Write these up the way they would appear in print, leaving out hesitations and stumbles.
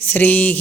ശ്രീः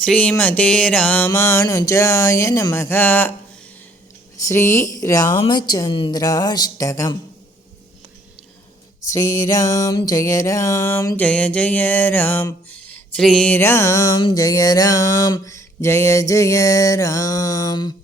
ശ്രീമതേ രാമാനുജായ നമഃ. ശ്രീരാമചന്ദ്രാഷ്ടകം. ശ്രീരാം ജയ രാം ജയ ജയ രാം, ശ്രീരാം ജയ രാം ജയ ജയ രാം.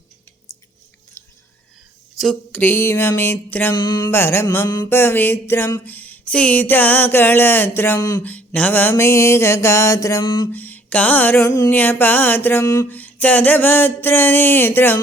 സുഗ്രീവമിത്രം പരമം പവിത്രം, സീതാകളത്രം നവമേഘഗാത്രം, കാരുണ്യപാത്രം സദഭദ്രനേത്രം,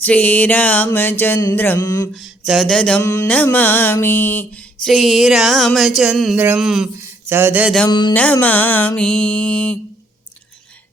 ശ്രീരാമചന്ദ്രം സതതം നമാമി. ശ്രീരാമചന്ദ്രം സതതം നമാമി.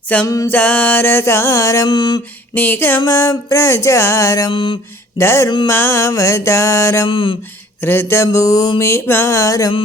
സംസാരസാരം നിഗമപ്രചാരം, ധർമാവതാരം കൃതഭൂമിഭാരം,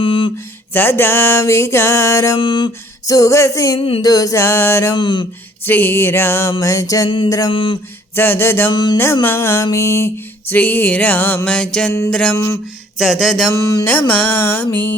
സദാ വികാരം സുഖസിന്ധുസാരം, ശ്രീരാമചന്ദ്രം സതതം നമാമി. ശ്രീരാമചന്ദ്രം സതതം നമാമി.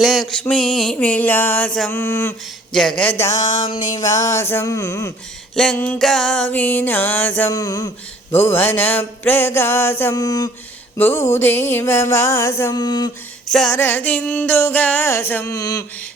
ലക്ഷ്മീവിലാസം ജഗതാം നിവാസം, ലങ്കാവിനാശം ഭുവനപ്രകാശം, ഭൂദേവവാസം ശരദിന്ദുകാശം,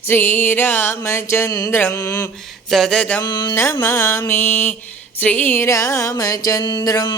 ശ്രീരാമചന്ദ്രം സതതം നമാമി. ശ്രീരാമചന്ദ്രം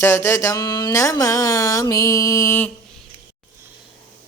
സതതം നമാമി.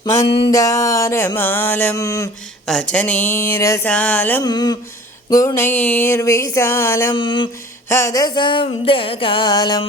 മന്ദാരമാലം വചനേരസാലം, ഗുണൈർവിശാലം ഹതശബ്ദകാലം,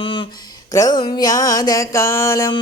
ക്രവ്യാദകാലം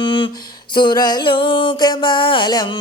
സുരലോകബാലം,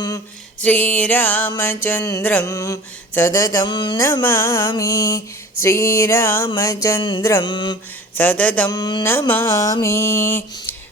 ശ്രീരാമചന്ദ്രം സതതം നമാമി. ശ്രീരാമചന്ദ്രം സതതം നമാമി.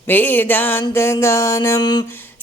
വേദാന്തഗാനം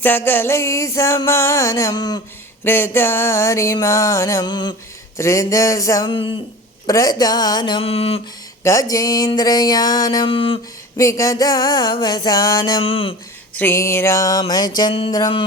സകലൈ സമാനം, ഹൃദാരിമാനം ത്രിദസംപ്രദാനം, ഗജേന്ദ്രയാനം വിഗതാവസാനം, ശ്രീരാമചന്ദ്രം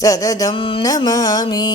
സതതം നമാമി.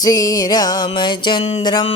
ശ്രീരാമചന്ദ്രം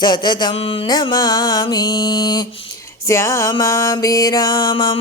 സതതം നമാമി. ശ്യാമാഭിരാമം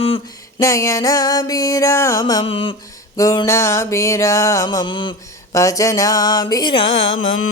നയനാഭിരാമം, ഗുണാഭിരാമം വചനാഭിരാമം,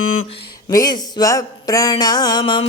വിശ്വപ്രണാമം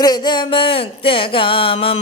കൃതഭക്തകാമം,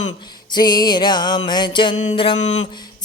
ശ്രീരാമചന്ദ്രം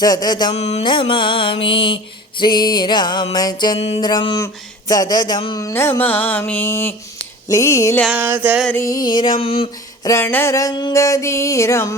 സതതം നമാമി. ശ്രീരാമചന്ദ്രം സതതം നമാമി. ലീലാശരീരം രണരംഗധീരം,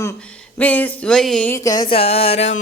വിശ്വൈകസാരം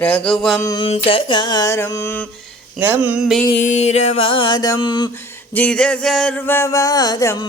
രഘുവംശകാരം, ഗംഭീരവാദം ജിതസർവവാദം,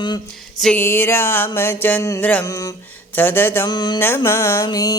ശ്രീരാമചന്ദ്രം സതതം നമാമി.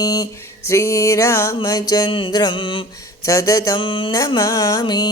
ശ്രീരാമചന്ദ്രം സതതം നമാമി.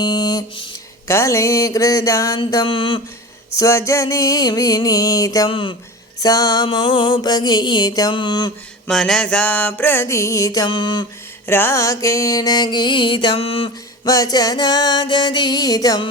കലേകൃതാന്തം സ്വജനേ വിനീതം, സാമോപഗീതം മനസാ പ്രതീതം, രാഗേണ ഗീതം വചനാദതീതം,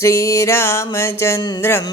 ശ്രീരാമചന്ദ്രം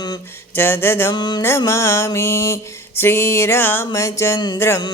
സതതം നമാമി. ശ്രീരാമചന്ദ്രം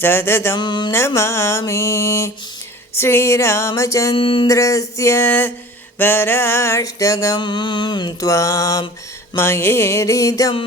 സതതം നമാമി. ശ്രീരാമചന്ദ്രസ്യ വരാഷ്ടകം ത്വാം മയേരിതം,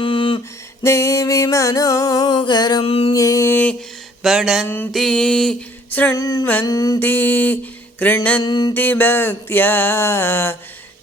ദേവി മനോഹരം യേ പഠന്തി ശൃണ്വന്തി ഗൃണന്തി ഭക്ത്യാ,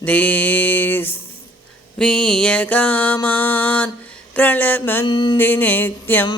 ദേവീയകാമാൻ പ്രളഭന്തി നിത്യം.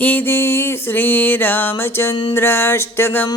ഇതി ശ്രീരാമചന്ദ്രാഷ്ടകം.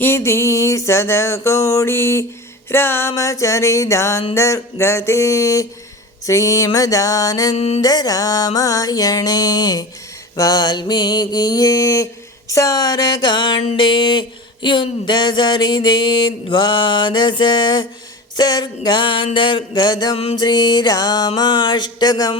ഇതി ശതകോടി രാമചരിതാന്തർഗതേ ശ്രീമദാനന്ദരാമായണേ വാൽമീകിയേ സാരകാണ്ഡേ യുദ്ധസരിതേ ദ്വാദശ സർഗാന്തർഗതം. ശ്രീരാമാഷ്ടകം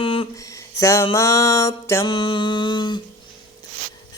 സമാപ്തം.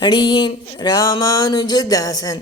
അടിയൻ രാമാനുജദാസൻ.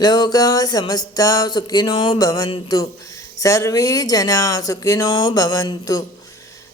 ലോകാ സമസ്താ സുഖിനോ ഭവന്തു, സർവേ ജനാ സുഖിനോ ഭവന്തു.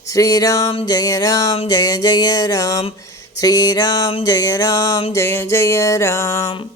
श्रीराम जय जय राम, श्रीराम जय जय राम.